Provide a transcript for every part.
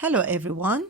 Hello everyone.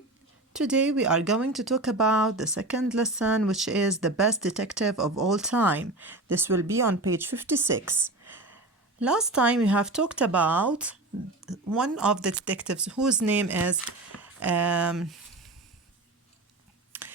Today we are going to talk about the second lesson, which is the best detective of all time. This will be on page 56. Last time we have talked about one of the detectives whose name is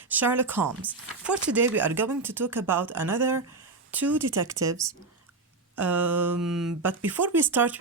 Sherlock Holmes. For today we are going to talk about another two detectives. But before you start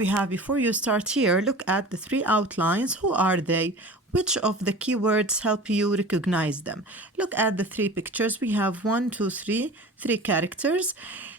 here, look at the three outlines. Who are they? Which of the keywords help you recognize them? Look at the three pictures. We have three characters.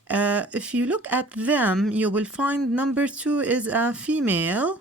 If you look at them, you will find number 2 is a female,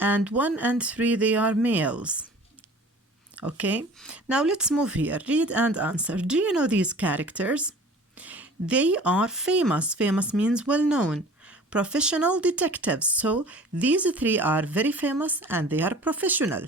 and 1 and 3, they are males. Okay, now let's move here. Read and answer. Do you know these characters? They are famous. Famous means well-known. Professional detectives. So these three are very famous and they are professional.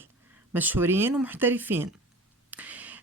مشهورين ومحترفين.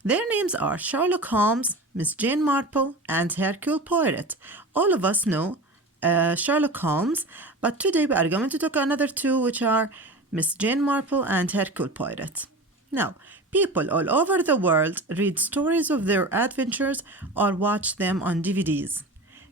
Their names are Sherlock Holmes, Miss Jane Marple, and Hercule Poirot. All of us know Sherlock Holmes, but today we are going to talk another two, which are Miss Jane Marple and Hercule Poirot. Now, people all over the world read stories of their adventures or watch them on DVDs.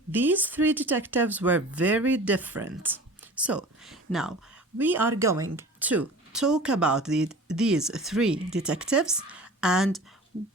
These three detectives were very different. So, now we are going to talk about these three detectives and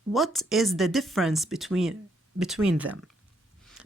what is the difference between them.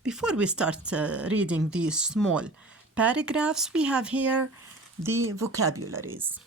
Before we start reading these small paragraphs, we have here the vocabularies.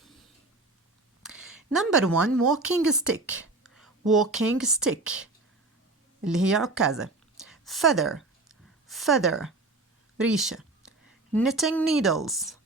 Number 1, walking stick. Walking stick اللي هي عكازة. Feather ريشة. Knitting needles.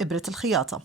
إبرة الخياطة.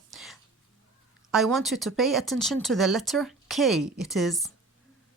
I want you to pay attention to the letter K. It is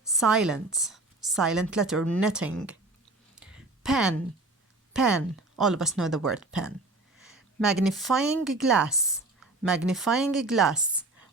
silent letter, knitting. Pen. All of us know the word pen. Magnifying glass,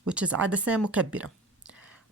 which is عدسة مكبرة.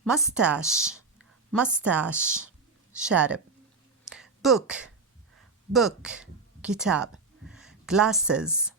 Mustache, شارب. Book, كتاب. Glasses,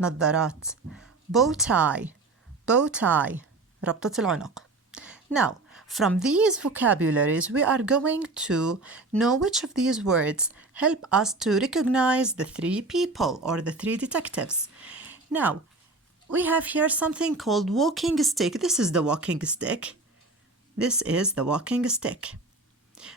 نظارات. Bow tie, ربطة العنق. Now, from these vocabularies, we are going to know which of these words help us to recognize the three people or the three detectives. Now, we have here something called walking stick. This is the walking stick.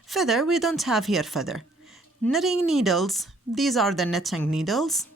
Feather, we don't have here feather. Knitting needles, these are the knitting needles.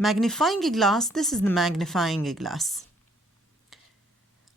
Magnifying glass, this is the magnifying glass.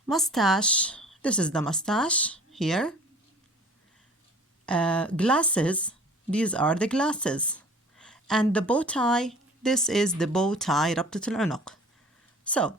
Mustache, this is the mustache here. Glasses, these are the glasses. And the bow tie, this is the bow tie, ربطة العنق. So,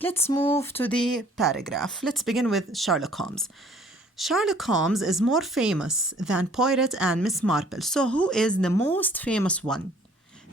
let's move to the paragraph. Let's begin with Sherlock Holmes. Sherlock Holmes is more famous than Poirot and Miss Marple. So who is the most famous one?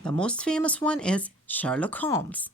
The most famous one is Sherlock Holmes.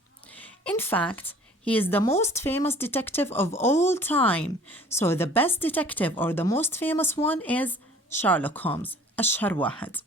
In fact, he is the most famous detective of all time. So the best detective or the most famous one is Sherlock Holmes. أشهر واحد.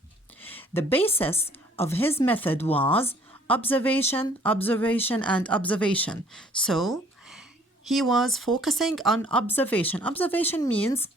The basis of his method was observation. So he was focusing on observation. Observation means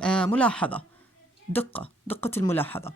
ملاحظة. دقة الملاحظة.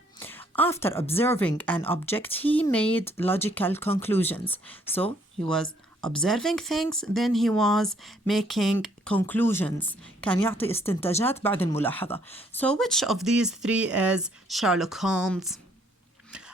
After observing an object, he made logical conclusions. So he was observing things, then he was making conclusions. كان يعطي استنتاجات بعد الملاحظة. So which of these three is Sherlock Holmes?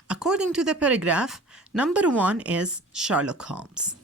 According to the paragraph, number 1 is Sherlock Holmes.